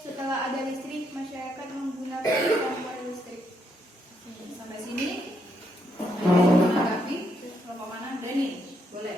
Setelah ada listrik, masyarakat menggunakan kompor listrik. Sampai sini. Menanggapi kelompok mana? Dani, boleh.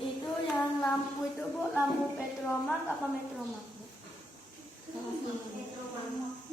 Itu yang lampu itu Bu, lampu petromak apa metromak?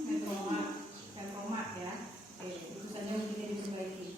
Metromak ya. Oke, itu saja yang kita diperbaiki.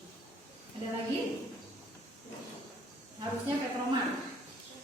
Ada lagi? Harusnya petromak,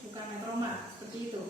bukan metromak, seperti itu.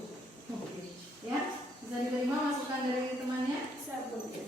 Oke. Ya, bisa diterima masukan dari temannya?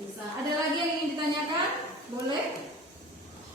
Bisa. Ada lagi yang ingin ditanyakan? Boleh?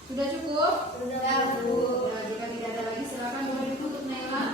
Sudah cukup? Sudah cukup. Nah, jika tidak ada lagi silakan boleh ditutup Naila.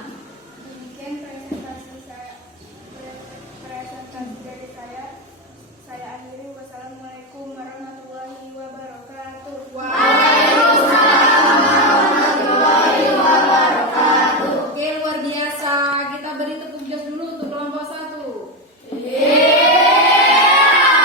Demikian presentasi dari saya. Saya akhiri. Wassalamualaikum warahmatullahi wabarakatuh. Oke, luar biasa. Kita beri tepuk jos dulu untuk kelompok 1.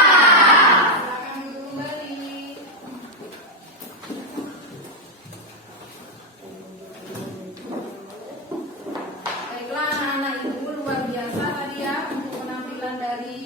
Silakan duduk kembali. Baiklah, anak-anak ibu, luar biasa tadi ya untuk penampilan dari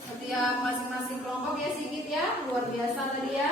setiap masing-masing kelompok ya, Sigit ya. Luar biasa tadi ya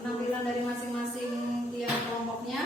penampilan dari masing-masing tiap kelompoknya.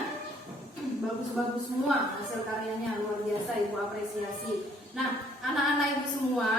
Bagus-bagus semua hasil karyanya, luar biasa, ibu apresiasi. Nah, anak-anak ibu semua,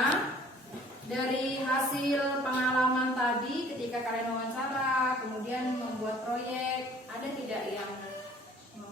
dari hasil pengalaman tadi ketika kalian wawancara, kemudian membuat proyek, ada tidak yang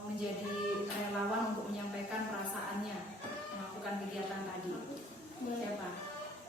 menjadi relawan untuk menyampaikan perasaannya melakukan kegiatan tadi? Siapa?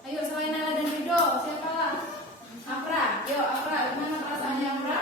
Ayo selain Nala dan Rido, siapa? Afra, yuk Afra, gimana perasaannya Afra?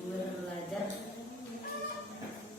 Belajar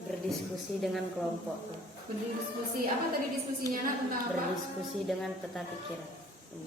berdiskusi dengan kelompok, Berdiskusi, apa tadi diskusinya Nak, tentang apa? berdiskusi dengan peta pikiran,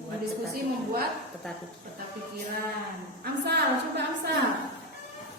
Berdiskusi membuat peta pikiran. peta pikiran. Amsal, coba Amsal.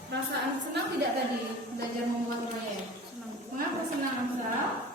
Perasaan senang tidak tadi belajar membuat proyek? Senang. Mengapa senang Amsal?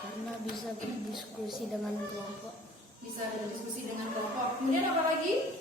Karena bisa berdiskusi dengan kelompok. Bisa berdiskusi dengan kelompok. Kemudian apa lagi?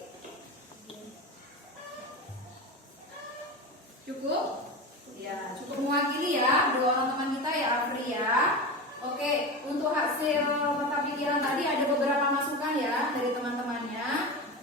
Cukup? Ya, cukup mewakili ya dua orang teman kita ya, Afri ya. Oke, untuk hasil peta pikiran tadi ada beberapa masukan ya dari teman-temannya.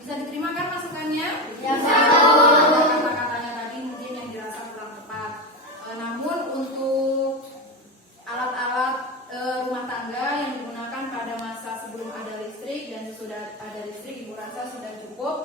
Bisa diterima kan masukannya? Ya, Kata-katanya tadi mungkin yang dirasa kurang tepat. Namun untuk alat-alat rumah tangga rasa sudah cukup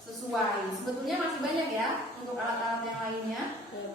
sesuai. Sebetulnya masih banyak ya untuk alat-alat yang lainnya.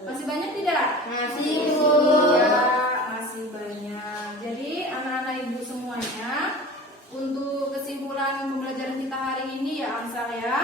Masih banyak tidak? Masih, Bu. Ya, masih banyak. Jadi anak-anak ibu semuanya, untuk kesimpulan pembelajaran kita hari ini ya Amsal ya.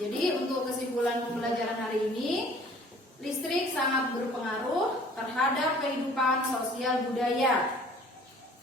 Jadi untuk kesimpulan pembelajaran hari ini, listrik sangat berpengaruh terhadap kehidupan sosial budaya,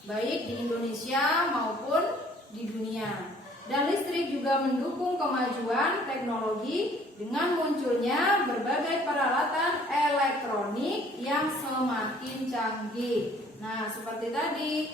baik di Indonesia maupun di dunia. Dan listrik juga mendukung kemajuan teknologi dengan munculnya berbagai peralatan elektronik yang semakin canggih. Nah, seperti tadi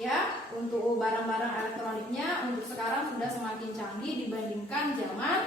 ya, untuk barang-barang elektroniknya untuk sekarang sudah semakin canggih dibandingkan zaman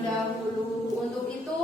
dahulu. Untuk itu,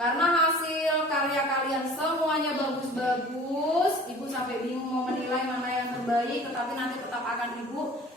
karena hasil karya kalian semuanya bagus-bagus, ibu sampai bingung mau menilai mana yang terbaik, tetapi nanti tetap akan ibu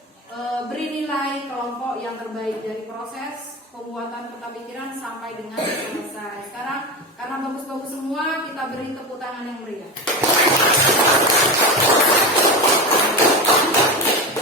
beri nilai kelompok yang terbaik dari proses pembuatan peta pikiran sampai dengan selesai. Sekarang karena bagus-bagus semua, kita beri tepuk tangan yang meriah.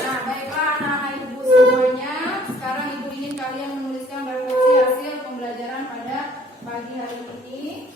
Nah, baiklah anak-anak ibu semuanya, sekarang ibu ingin kalian menuliskan refleksi hasil pembelajaran pada pagi hari ini.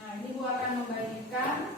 Nah, ibu akan membagikan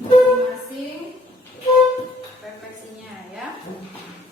masing-masing refleksinya ya,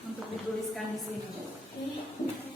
untuk dituliskan di sini.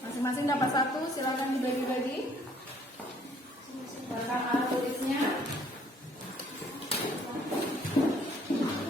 Masing-masing dapat satu, silakan dibagi-bagi. Silakan alat tulisnya.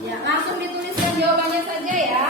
Ya, langsung dituliskan jawabannya saja ya.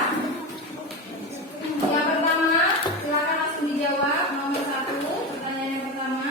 Yang pertama, silakan langsung dijawab. Nomor 1, pertanyaan yang pertama.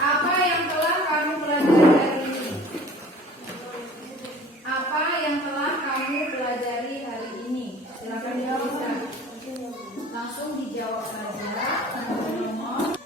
Apa yang telah kamu pelajari hari ini? Apa yang telah kamu pelajari hari ini? Silakan dituliskan. Langsung dijawab saja. Nomor.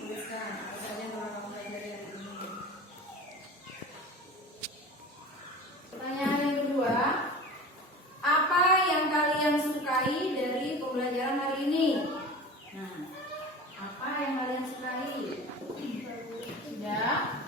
Tuliskan apa saja yang telah kamu pelajari hari ini. Pertanyaan yang kedua, apa yang kalian sukai dari pembelajaran hari ini? Nah, apa yang kalian sukai? Sudah?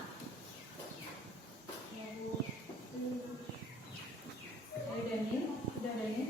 Dari Dani? Sudah Dani?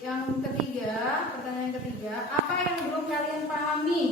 Yang ketiga, pertanyaan ketiga, apa yang belum kalian pahami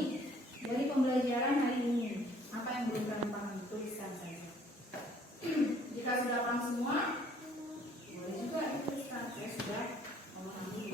dari pembelajaran hari ini? Apa yang belum kalian pahami? Tuliskan saja. Jika sudah paham semua, boleh juga dituliskan. Saya sudah memahami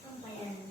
pembelajaran.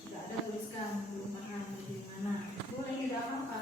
Tidak ada tuliskan belum paham di mana. Boleh, tidak apa-apa.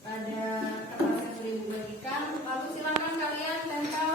Pada kertas yang sudah ibu bagikan, lalu silakan kalian tempel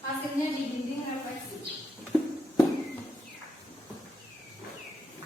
hasilnya di dinding refleksi.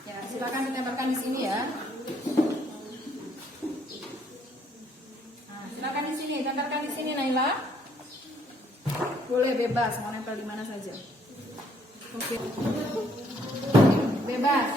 Ya, silakan ditempelkan di sini ya. Nah, silakan di sini, tempelkan di sini Naila. Boleh bebas, mau nempel di mana saja. Oke. Bebas.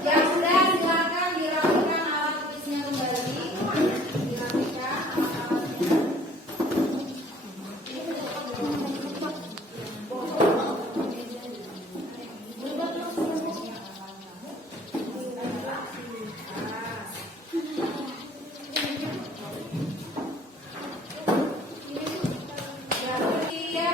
Yang sudah silakan dirapikan alat tulisnya kembali. Dirapikan alat-alatnya.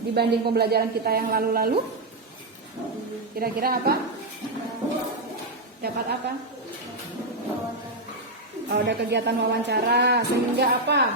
Dibanding pembelajaran kita yang lalu-lalu, kira-kira apa? Dapat apa? Oh, ada kegiatan wawancara, sehingga apa?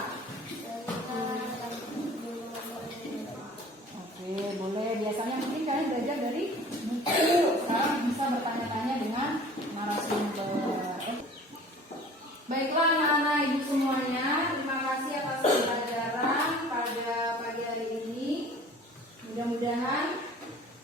Oke, boleh. Biasanya mungkin kalian belajar dari buku, sekarang bisa bertanya-tanya dengan narasumber. Baiklah anak-anak ibu semuanya, terima kasih atas pembelajaran pada pagi hari ini. Mudah-mudahan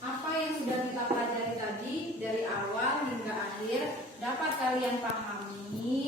apa yang sudah kita pelajari tadi dari awal hingga akhir dapat kalian pahami.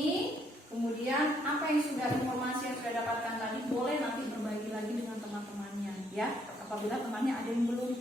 Kemudian apa yang sudah informasi yang sudah dapatkan tadi boleh nanti berbagi lagi dengan teman-temannya ya. Apabila temannya ada yang belum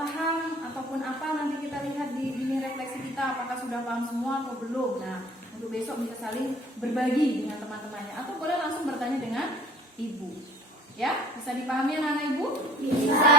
paham ataupun apa, nanti kita lihat di dinding refleksi kita apakah sudah paham semua atau belum. Nah, untuk besok bisa saling berbagi dengan teman-temannya atau boleh langsung bertanya dengan ibu. Ya, bisa dipahami anak-anak ibu? Bisa,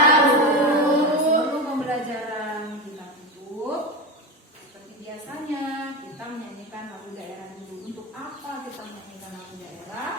Sebelum pembelajaran kita tutup, seperti biasanya kita menyanyikan lagu daerah dulu. Untuk apa kita menyanyikan lagu daerah?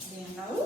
Ada yang tahu?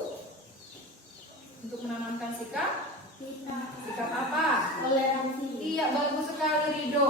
Untuk menanamkan sikap? Sikap apa? toleransi. Iya, bagus sekali Rido.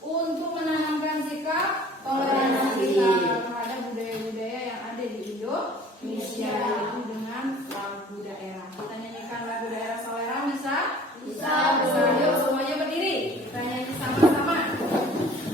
Untuk menanamkan sikap toleransi kita terhadap budaya-budaya yang ada di Indonesia, yaitu dengan lagu daerah. Kita nyanyikan lagu daerah selera bisa? Bisa. Yuk semuanya berdiri. Kita nyanyi sama-sama.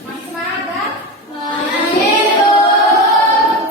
Masih semangat kan?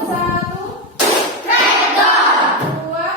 Satu, dua,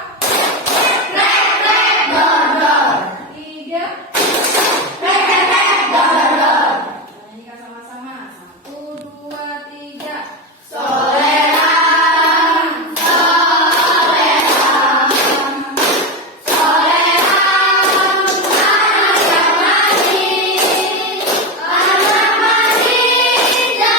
tiga. Nyanyikan sama-sama. Satu, dua, tiga.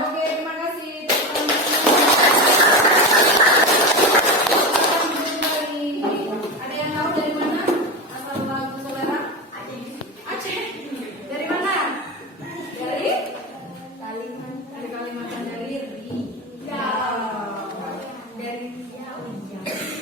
Oke, terima kasih. Ada yang tahu dari mana asal lagu selera? Aceh. Dari mana? Dari Kalimantan, dari Riau.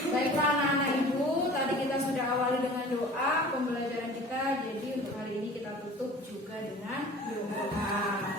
Baiklah anak-anak ibu, tadi kita sudah awali dengan doa pembelajaran kita. Jadi untuk hari ini kita tutup juga dengan doa.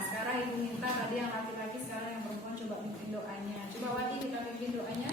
Sekarang ibu minta tadi yang laki-laki, sekarang yang perempuan coba bikin doanya. Coba Wati kita bikin doanya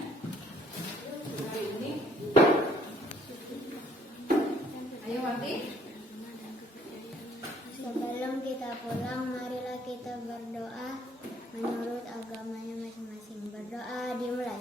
hari ini. Ayo Wati. Sebelum kita pulang, marilah kita berdoa menurut agamanya masing-masing. Berdoa dimulai.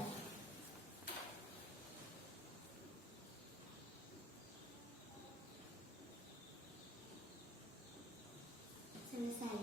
Selesai.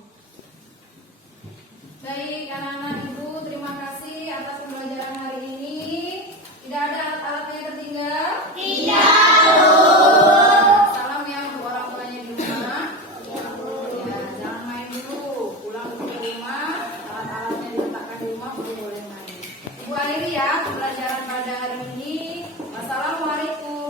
Baik anak-anak